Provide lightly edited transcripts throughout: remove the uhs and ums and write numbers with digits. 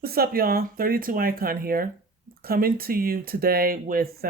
What's up, y'all? 32 Icon here, coming to you today with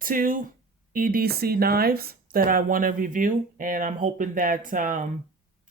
two EDC knives that I want to review, and I'm hoping that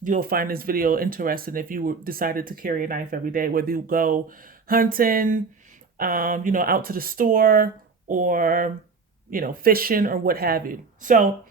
you'll find this video interesting if you decided to carry a knife every day, whether you go hunting, out to the store, or fishing or what have you. So,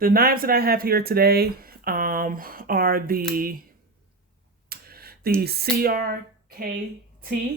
the knives that I have here today are the CRKT,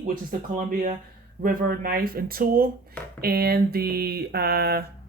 which is the Columbia River knife and tool, and the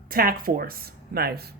Tac Force knife.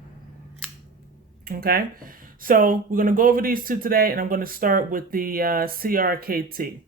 Okay, so we're going to go over these two today, and I'm going to start with the CRKT.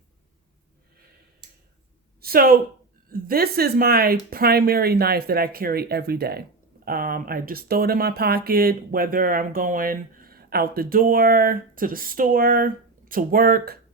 So this is my primary knife that I carry every day. I just throw it in my pocket, whether I'm going out the door, to the store, to work,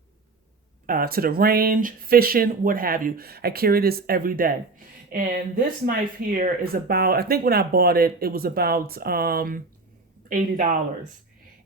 to the range, fishing, what have you. I carry this every day. And this knife here is about, I think when I bought it, it was about $80.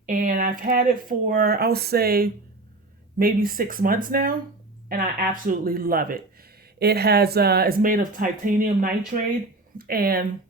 And I've had it for, I would say, maybe 6 months now. And I absolutely love it. It's made of titanium nitride. And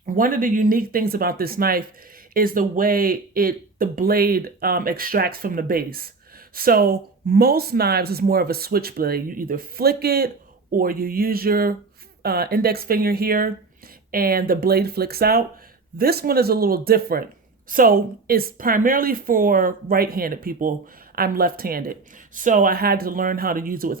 one of the unique things about this knife is the way the blade extracts from the base. So most knives is more of a switchblade. You either flick it or you use your index finger here and the blade flicks out. This one is a little different. So it's primarily for right-handed people. I'm left-handed. So I had to learn how to use it with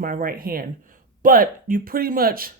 my right hand. But you pretty much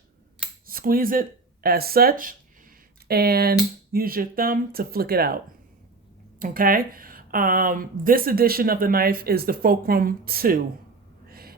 squeeze it as such and use your thumb to flick it out. Okay? This edition of the knife is the Fulcrum 2.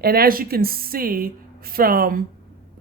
And as you can see from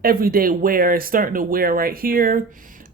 everyday wear, it's starting to wear right here.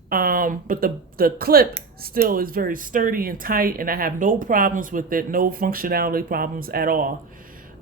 But the clip still is very sturdy and tight, and I have no problems with it, no functionality problems at all.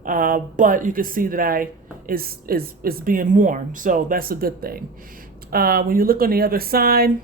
But you can see that it's being worn, so that's a good thing. When you look on the other side,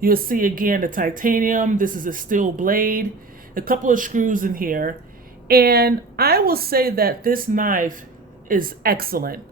you'll see again the titanium. This is a steel blade, a couple of screws in here. And I will say that this knife is excellent.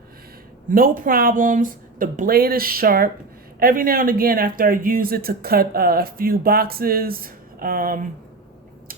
No problems. The blade is sharp. Every now and again, after I use it to cut a few boxes that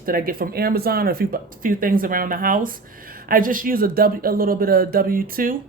I get from Amazon or a few things around the house, I just use a little bit of W2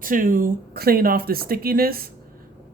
to clean off the stickiness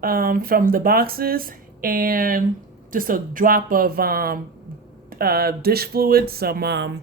from the boxes, and just a drop of dish fluid, some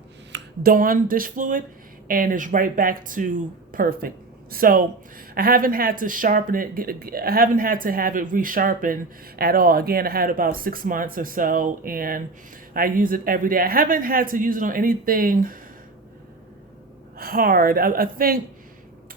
Dawn dish fluid, and it's right back to perfect. So I haven't had to sharpen it. I haven't had to have it resharpened at all. Again, I had about 6 months or so, and I use it every day. I haven't had to use it on anything hard. I think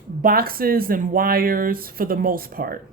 boxes and wires for the most part.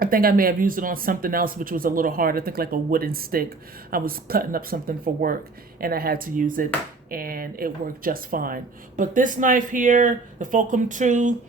I think I may have used it on something else which was a little hard. I think like a wooden stick. I was cutting up something for work and I had to use it, and it worked just fine. But this knife here, the Fulcrum 2,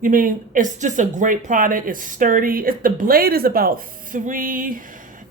it's just a great product. It's sturdy. The blade is about 3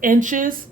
inches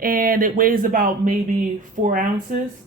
and it weighs about maybe 4 ounces.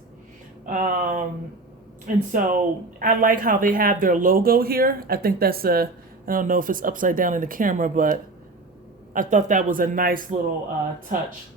And so I like how they have their logo here. I think I don't know if it's upside down in the camera, but I thought that was a nice little touch.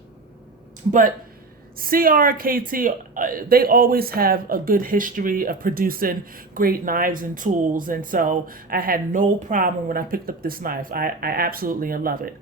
But CRKT, they always have a good history of producing great knives and tools. And so I had no problem when I picked up this knife. I absolutely love it.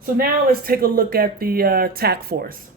So now let's take a look at the Tac Force.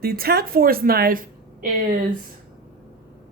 The Tac Force knife is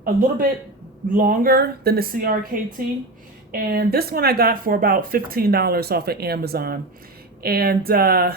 a little bit longer than the CRKT, and this one I got for about $15 off of Amazon. And the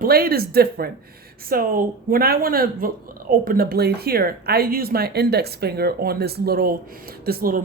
blade is different. So when I want to open the blade here, I use my index finger on this little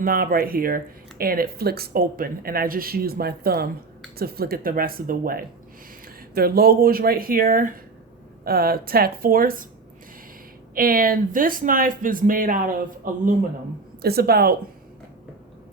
knob right here, and it flicks open, and I just use my thumb to flick it the rest of the way. Their logo is right here, Tac Force. And this knife is made out of aluminum. It's about,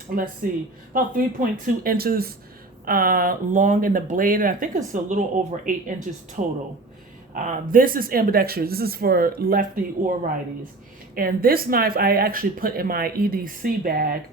let's see, about 3.2 inches long in the blade, and I think it's a little over 8 inches total. This is ambidextrous. This is for lefty or righties. And this knife I actually put in my EDC bag.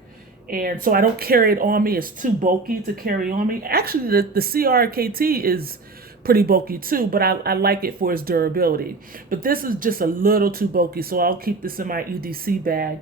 And so I don't carry it on me. It's too bulky to carry on me. Actually, the CRKT is pretty bulky too, but I like it for its durability. But this is just a little too bulky, so I'll keep this in my EDC bag.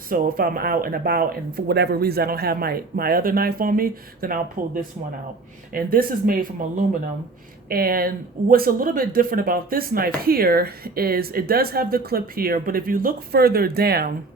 So if I'm out and about and for whatever reason I don't have my other knife on me, then I'll pull this one out. And this is made from aluminum. And what's a little bit different about this knife here is it does have the clip here, but if you look further down,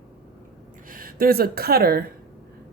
there's a cutter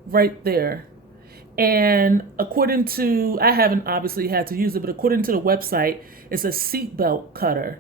right there. And according to, I haven't obviously had to use it, but according to the website, it's a seatbelt cutter.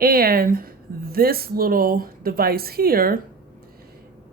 And this little device here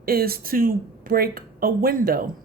is to break a window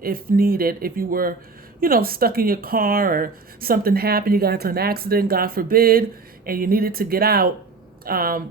if needed. If you were, stuck in your car or something happened, you got into an accident, God forbid, and you needed to get out,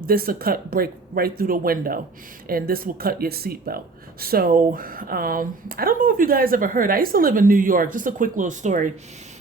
this will break right through the window, and this will cut your seatbelt. So I don't know if you guys ever heard. I used to live in New York. Just a quick little story.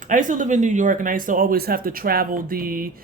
I used to live in New York, and I used to always have to travel the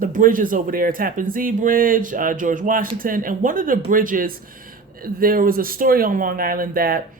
bridges over there, Tappan Zee Bridge, George Washington, and one of the bridges, there was a story on Long Island that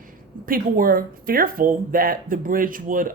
people were fearful that the bridge would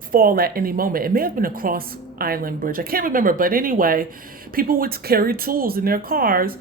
fall at any moment. It may have been a cross island bridge. I can't remember, but anyway, people would carry tools in their cars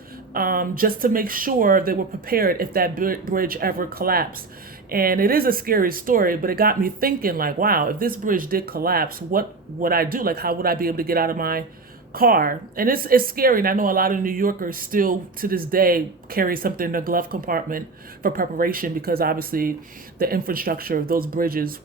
just to make sure they were prepared if that bridge ever collapsed. And it is a scary story, but it got me thinking, like, wow, if this bridge did collapse, what would I do? Like, how would I be able to get out of my car? And it's scary. And I know a lot of New Yorkers still to this day carry something in their glove compartment for preparation, because obviously the infrastructure of those bridges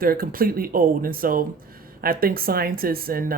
they're completely old. And so I think scientists and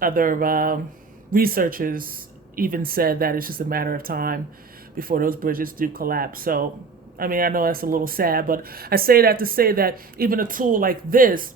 other researchers even said that it's just a matter of time before those bridges do collapse. So, I mean, I know that's a little sad, but I say that to say that even a tool like this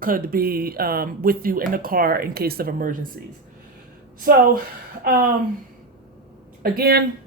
could be with you in the car in case of emergencies. So, again,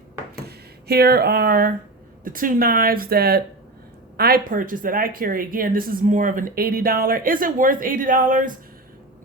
here are the two knives that I purchased, that I carry. Again, this is more of an $80. Is it worth $80?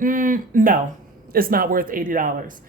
No, it's not worth $80.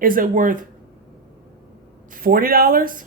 Is it worth $40?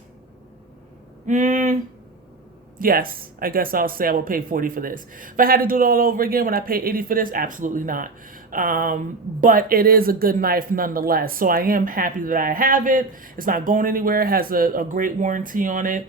Yes, I guess I'll say I will pay $40 for this. If I had to do it all over again, would I pay $80 for this? Absolutely not. But it is a good knife nonetheless. So I am happy that I have it. It's not going anywhere. It has a great warranty on it.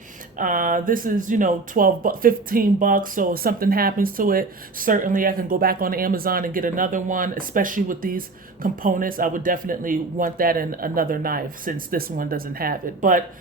This is, $15. So if something happens to it, certainly I can go back on Amazon and get another one, especially with these components. I would definitely want that in another knife since this one doesn't have it. But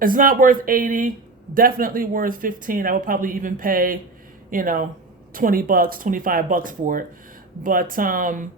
it's not worth $80. Definitely worth $15. I would probably even pay, $20, $25 for it. But I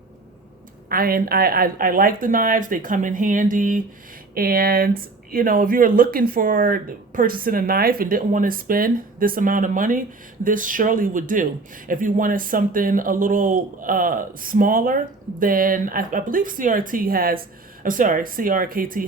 like the knives. They come in handy. And, if you're looking for purchasing a knife and didn't want to spend this amount of money, this surely would do. If you wanted something a little smaller, then I believe CRKT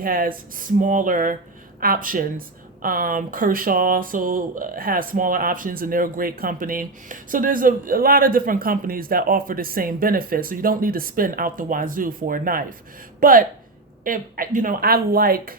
has smaller options. Kershaw also has smaller options, and they're a great company. So there's a lot of different companies that offer the same benefits. So you don't need to spend out the wazoo for a knife. But if I like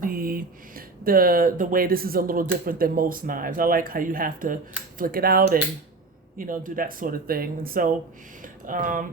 the way this is a little different than most knives. I like how you have to flick it out and do that sort of thing. And so I've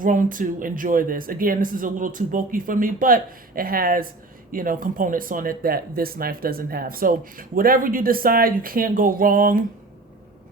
grown to enjoy this. Again, this is a little too bulky for me, but it has components on it that this knife doesn't have. So whatever you decide, you can't go wrong.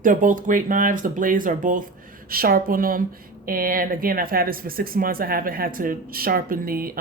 They're both great knives. The blades are both sharp on them. And again, I've had this for 6 months. I haven't had to sharpen the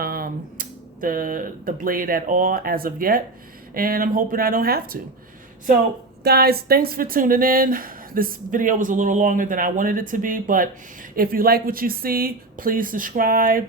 blade at all as of yet. And I'm hoping I don't have to. So guys, thanks for tuning in. This video was a little longer than I wanted it to be, but if you like what you see, please subscribe.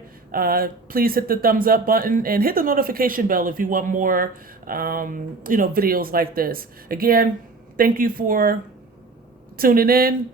Please hit the thumbs up button and hit the notification bell if you want more, videos like this. Again, thank you for tuning in.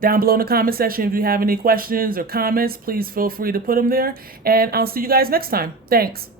Down below in the comment section, if you have any questions or comments, please feel free to put them there. And I'll see you guys next time. Thanks.